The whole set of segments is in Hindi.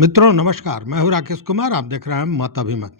मित्रों नमस्कार, मैं हूं राकेश कुमार। आप देख रहे हैं मत अभिमत।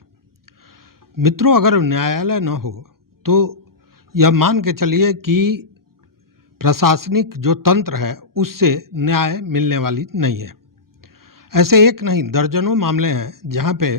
मित्रों, अगर न्यायालय न हो तो यह मान के चलिए कि प्रशासनिक जो तंत्र है उससे न्याय मिलने वाली नहीं है। ऐसे एक नहीं दर्जनों मामले हैं जहां पे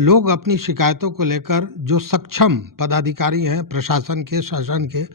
लोग अपनी शिकायतों को लेकर जो सक्षम पदाधिकारी हैं प्रशासन के, शासन के,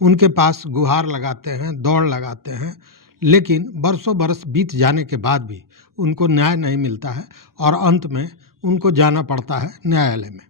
उनके पास गुहार लगाते हैं, दौड़ लगाते हैं, लेकिन बरसों बरस बीत जाने के बाद भी उनको न्याय नहीं मिलता है और अंत में उनको जाना पड़ता है न्यायालय में।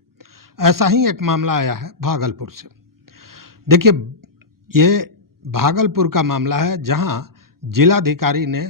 ऐसा ही एक मामला आया है भागलपुर से। देखिए, ये भागलपुर का मामला है जहां जिलाधिकारी ने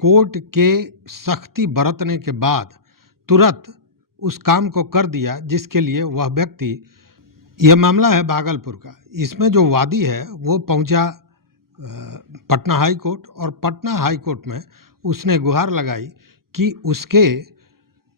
कोर्ट के सख्ती बरतने के बाद तुरंत उस काम को कर दिया जिसके लिए वह व्यक्ति, यह मामला है भागलपुर का। इसमें जो वादी है वो पहुंचा पटना हाई कोर्ट और पटना हाई कोर्ट में उसने गुहार लगाई कि उसके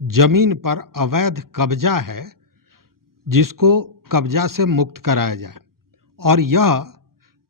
जमीन पर अवैध कब्जा है जिसको कब्जा से मुक्त कराया जाए। और यह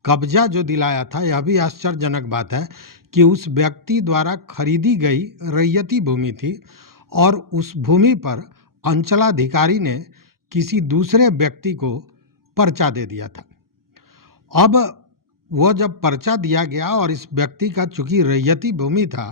कब्जा जो दिलाया था, यह भी आश्चर्यजनक बात है कि उस व्यक्ति द्वारा खरीदी गई रैयती भूमि थी और उस भूमि पर अंचलाधिकारी ने किसी दूसरे व्यक्ति को पर्चा दे दिया था। अब वह जब पर्चा दिया गया और इस व्यक्ति का चूंकि रैयती भूमि था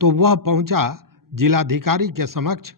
तो वह पहुंचा जिलाधिकारी के समक्ष।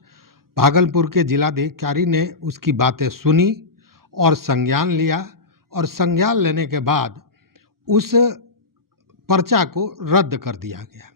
भागलपुर के जिलाधिकारी ने उसकी बातें सुनी और संज्ञान लिया और संज्ञान लेने के बाद उस पर्चा को रद्द कर दिया गया।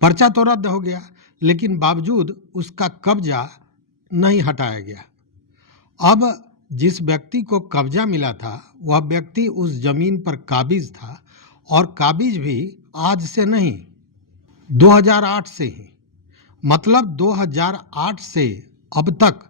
पर्चा तो रद्द हो गया लेकिन बावजूद उसका कब्जा नहीं हटाया गया। अब जिस व्यक्ति को कब्जा मिला था वह व्यक्ति उस जमीन पर काबिज था और काबिज भी आज से नहीं, 2008 से ही। मतलब 2008 से अब तक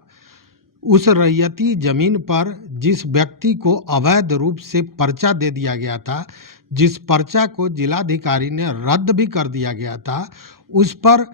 उस रैयती जमीन पर जिस व्यक्ति को अवैध रूप से पर्चा दे दिया गया था, जिस पर्चा को जिलाधिकारी ने रद्द भी कर दिया गया था, उस पर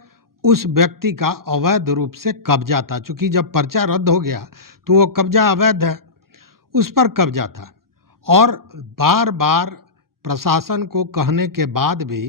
उस व्यक्ति का अवैध रूप से कब्जा था। चूंकि जब पर्चा रद्द हो गया तो वो कब्जा अवैध है, उस पर कब्जा था। और बार बार प्रशासन को कहने के बाद भी,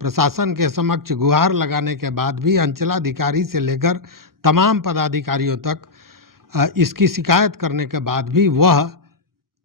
प्रशासन के समक्ष गुहार लगाने के बाद भी, अंचलाधिकारी से लेकर तमाम पदाधिकारियों तक इसकी शिकायत करने के बाद भी वह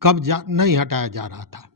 कब्जा नहीं हटाया जा रहा था।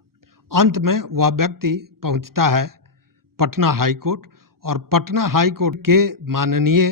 अंत में वह व्यक्ति पहुंचता है पटना हाई कोर्ट और पटना हाई कोर्ट के माननीय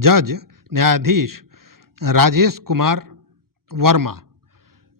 जज न्यायाधीश राजेश कुमार वर्मा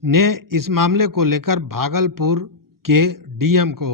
ने इस मामले को लेकर भागलपुर के डीएम को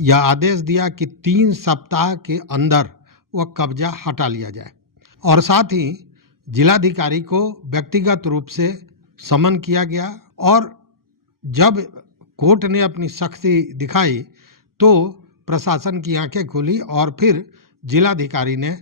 यह आदेश दिया कि 3 सप्ताह के अंदर वह कब्जा हटा लिया जाए और साथ ही जिलाधिकारी को व्यक्तिगत रूप से समन किया गया। और जब कोर्ट ने अपनी सख्ती दिखाई तो प्रशासन की आंखें खुली और फिर जिलाधिकारी ने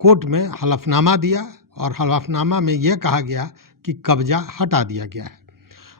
कोर्ट में हलफनामा दिया और हलफनामा में यह कहा गया कि कब्जा हटा दिया गया है।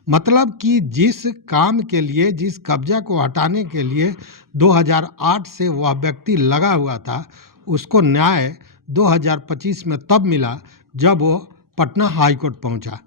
मतलब कि जिस काम के लिए, जिस कब्जा को हटाने के लिए 2008 से वह व्यक्ति लगा हुआ था, उसको न्याय 2025 में तब मिला जब वो पटना हाई कोर्ट पहुंचा।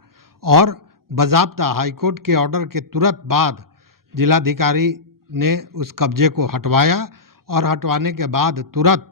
और बाज़ाब्ता हाई कोर्ट के ऑर्डर के तुरंत बाद जिलाधिकारी ने उस कब्जे को हटवाया और हटवाने के बाद तुरंत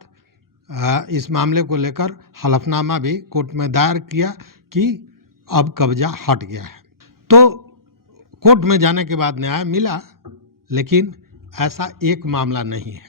इस मामले को लेकर हलफनामा भी कोर्ट में दायर किया कि अब कब्जा हट गया है। तो कोर्ट में जाने के बाद न्याय मिला, लेकिन ऐसा एक मामला नहीं है।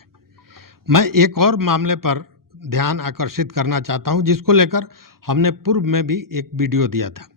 मैं एक और मामले पर ध्यान आकर्षित करना चाहता हूं जिसको लेकर हमने पूर्व में भी एक वीडियो दिया था।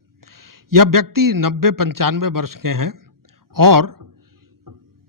यह व्यक्ति 90-95 वर्ष के हैं और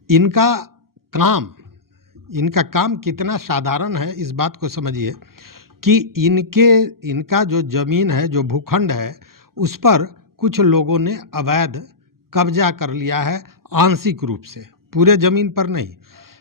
इनका काम कितना साधारण है इस बात को समझिए कि इनका जो जमीन है, जो भूखंड है, उस पर कुछ लोगों ने अवैध कब्जा कर लिया है, आंशिक रूप से, पूरे जमीन पर नहीं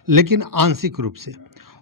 लेकिन आंशिक रूप से।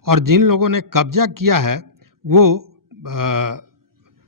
और जिन लोगों ने कब्जा किया है वो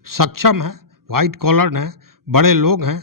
सक्षम हैं, वाइट कॉलर हैं, बड़े लोग हैं।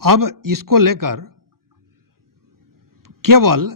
अब इसको लेकर केवल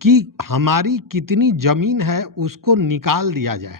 कि हमारी कितनी जमीन है उसको निकाल दिया जाए,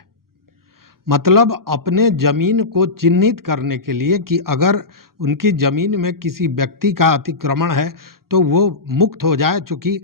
मतलब अपने जमीन को चिन्हित करने के लिए कि अगर उनकी जमीन में किसी व्यक्ति का अतिक्रमण है तो वो मुक्त हो जाए, चूँकि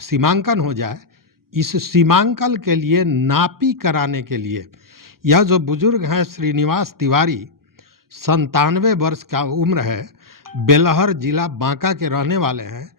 सीमांकन हो जाए, इस सीमांकन के लिए नापी कराने के लिए यह जो बुजुर्ग हैं श्रीनिवास तिवारी 97 वर्ष का उम्र है, बेलहर जिला बांका के रहने वाले हैं,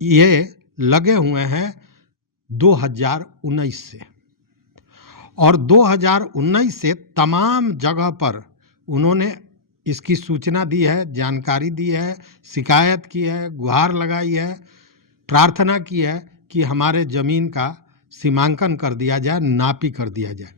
ये लगे हुए हैं 2019 से, और 2019 से तमाम जगह पर उन्होंने इसकी सूचना दी है, जानकारी दी है, शिकायत की है, गुहार लगाई है, प्रार्थना की है कि हमारे ज़मीन का सीमांकन कर दिया जाए, नापी कर दिया जाए।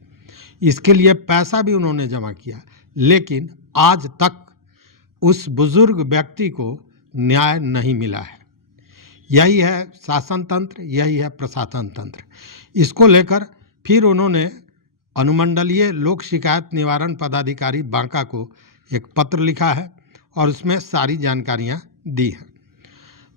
इसके लिए पैसा भी उन्होंने जमा किया, लेकिन आज तक उस बुजुर्ग व्यक्ति को न्याय नहीं मिला है। यही है शासन तंत्र, यही है प्रशासन तंत्र। इसको लेकर फिर उन्होंने अनुमंडलीय लोक शिकायत निवारण पदाधिकारी बांका को एक पत्र लिखा है और उसमें सारी जानकारियां दी हैं।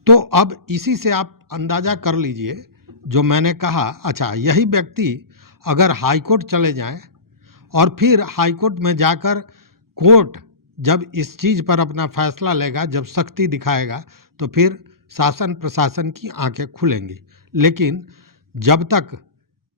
तो अब इसी से आप अंदाज़ा कर लीजिए जो मैंने कहा। अच्छा, यही व्यक्ति अगर हाईकोर्ट चले जाएं और फिर हाईकोर्ट में जाकर कोर्ट जब इस चीज़ पर अपना फैसला लेगा, जब सख्ती दिखाएगा, तो फिर शासन प्रशासन की आंखें खुलेंगी। लेकिन जब तक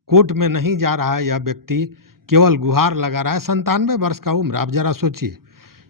कोर्ट में नहीं जा रहा है यह व्यक्ति, केवल गुहार लगा रहा है। 97 वर्ष का उम्र, आप जरा सोचिए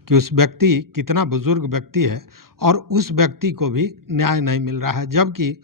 कि उस व्यक्ति कितना बुजुर्ग व्यक्ति है और उस व्यक्ति को भी न्याय नहीं मिल रहा है। जबकि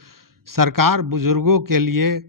सरकार बुजुर्गों के लिए,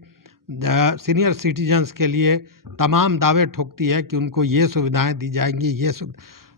सीनियर सिटीजन्स के लिए तमाम दावे ठोकती है कि उनको ये सुविधाएं दी जाएंगी, ये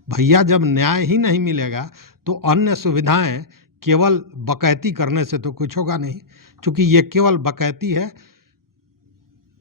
भैया जब न्याय ही नहीं मिलेगा तो अन्य सुविधाएं केवल बकैती करने से तो कुछ होगा नहीं, क्योंकि ये केवल बकैती है।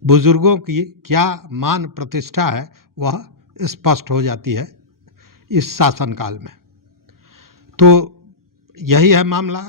बुजुर्गों की क्या मान प्रतिष्ठा है वह स्पष्ट हो जाती है इस शासनकाल में। तो यही है मामला।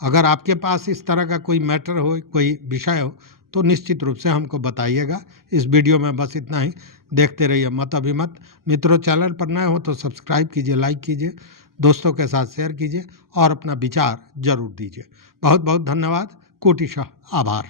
अगर आपके पास इस तरह का कोई मैटर हो, कोई विषय हो, तो निश्चित रूप से हमको बताइएगा। इस वीडियो में बस इतना ही। देखते रहिए मत अभिमत। मित्रों, चैनल पर नए हो तो सब्सक्राइब कीजिए, लाइक कीजिए, दोस्तों के साथ शेयर कीजिए और अपना विचार जरूर दीजिए। बहुत बहुत धन्यवाद, कोटिशः आभार।